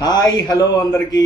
Hi hello అందరికీ.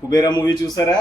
Kubera movie చూసారా?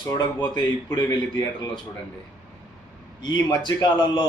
చూడకపోతే ఇప్పుడే వెళ్ళి థియేటర్లో చూడండి. ఈ మధ్యకాలంలో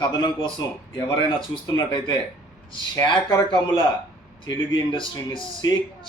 కథనం కోసం ఎవరైనా చూస్తున్నట్టయితే శేఖర్ కమ్ముల తెలుగు ఇండస్ట్రీని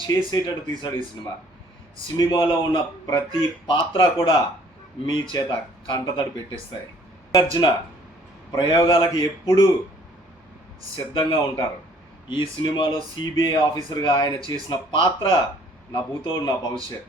చేసేటట్టు తీశాడు ఈ సినిమా. సినిమాలో ఉన్న ప్రతి పాత్ర కూడా మీ చేత కంటతడి పెట్టిస్తాయి. అర్జున ప్రయోగాలకి ఎప్పుడూ సిద్ధంగా ఉంటారు. ఈ సినిమాలో సిబిఐ ఆఫీసర్గా ఆయన చేసిన పాత్ర నా భూతో నా భవిష్యత్.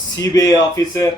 సిబిఐ ఆఫీసర్,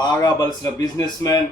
బాగా బలిసిన బిజినెస్ మ్యాన్,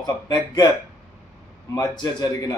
ఒక బెగ్గర్ మధ్య జరిగిన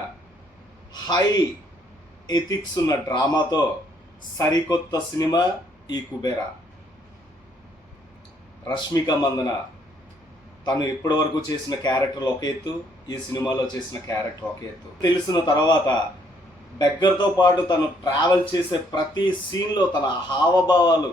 హై ఎథిక్స్ ఉన్న డ్రామాతో సరికొత్త సినిమా ఈ కుబేరా. రష్మిక మందన తను ఇప్పటి వరకు చేసిన క్యారెక్టర్ ఒక ఎత్తు, ఈ సినిమాలో చేసిన క్యారెక్టర్ ఒక ఎత్తు. తెలిసిన తర్వాత బెగ్గర్తో పాటు తను ట్రావెల్ చేసే ప్రతి సీన్లో తన హావభావాలు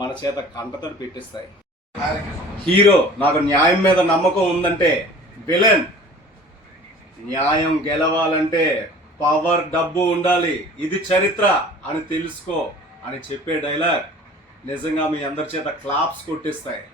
మన చేత కంటతడి పెట్టిస్తాయి. హీరో నాకు న్యాయం మీద నమ్మకం ఉందంటే విలన్ న్యాయం గెలవాలంటే పవర్, డబ్బు ఉండాలి, ఇది చరిత్ర అని తెలుసుకో అని చెప్పే డైలాగ్ నిజంగా మీ అందరి చేత క్లాప్స్ కొట్టిస్తాయి.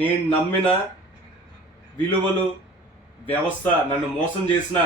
నేను నమ్మిన విలువలు, వ్యవస్థ నన్ను మోసం చేసిన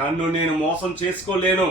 నన్ను నేను మోసం చేసుకోలేను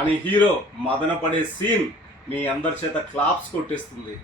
అని హీరో మదన పడే సీన్ మీ అందరి చేత క్లాప్స్ కొట్టిస్తుంది.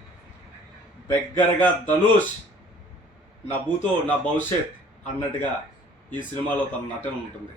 బెగ్గరగా ధనుష్ నా భూతో నా భవిష్యత్ అన్నట్టుగా ఈ సినిమాలో తన నటన ఉంటుంది.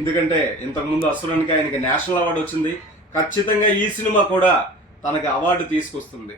ఎందుకంటే ఇంతకుముందు అసురానికి ఆయనకి నేషనల్ అవార్డు వచ్చింది. ఖచ్చితంగా ఈ సినిమా కూడా తనకి అవార్డు తీసుకొస్తుంది.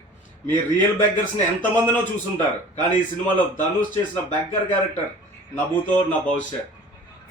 మీరు రియల్ బెగ్గర్స్ని ఎంతమందినో చూసుంటారు, కానీ ఈ సినిమాలో ధనుష్ చేసిన బెగ్గర్ క్యారెక్టర్ నభూతో నా భవిష్యత్.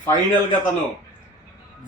ఫైనల్గా తను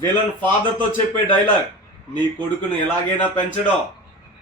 విలన్ ఫాదర్తో చెప్పే డైలాగ్, నీ కొడుకును ఎలాగైనా పెంచడం,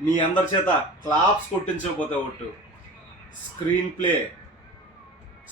మీ అందరి చేత క్లాప్స్ కొట్టించకపోతే ఒట్టు. Screen play,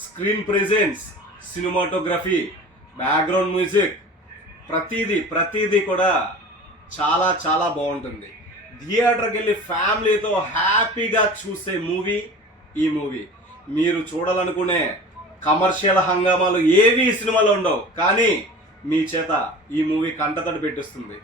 screen presence, cinematography, background music, ప్రతిదీ కూడా చాలా చాలా బాగుంటుంది. థియేటర్కి వెళ్ళి ఫ్యామిలీతో హ్యాపీగా చూసే మూవీ ఈ మూవీ. మీరు చూడాలనుకునే కమర్షియల్ హంగామాలు ఏవి ఈ సినిమాలో ఉండవు, కానీ మీ చేత ఈ మూవీ కంటతడి పెట్టిస్తుంది.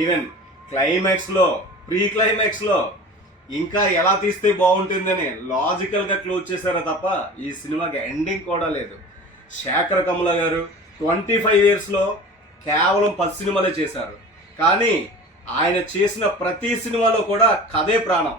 ఈవెన్ క్లైమాక్స్లో, ప్రీ క్లైమాక్స్లో ఇంకా ఎలా తీస్తే బాగుంటుందని లాజికల్గా క్లోజ్ చేశారో తప్ప ఈ సినిమాకి ఎండింగ్ కూడా లేదు. శేఖర్ కమ్ముల గారు 25 yearsలో కేవలం 10 సినిమాలే చేశారు, కానీ ఆయన చేసిన ప్రతి సినిమాలో కూడా కథే ప్రాణం.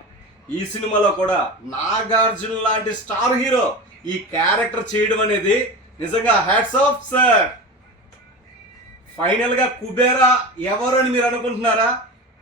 ఈ సినిమాలో కూడా నాగార్జున లాంటి స్టార్ హీరో ఈ క్యారెక్టర్ చేయడం అనేది నిజంగా హ్యాట్స్ ఆఫ్ సార్. ఫైనల్గా కుబేరా ఎవరు అని మీరు అనుకుంటున్నారా?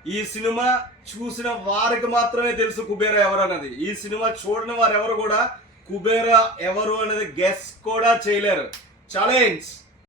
ఈ సినిమా చూసిన వారికి మాత్రమే తెలుసు కుబేరా ఎవరు అన్నది. ఈ సినిమా చూడని వారు ఎవరు కూడా కుబేరా ఎవరు అనేది గెస్ కూడా చేయలేరు. ఛాలెంజ్.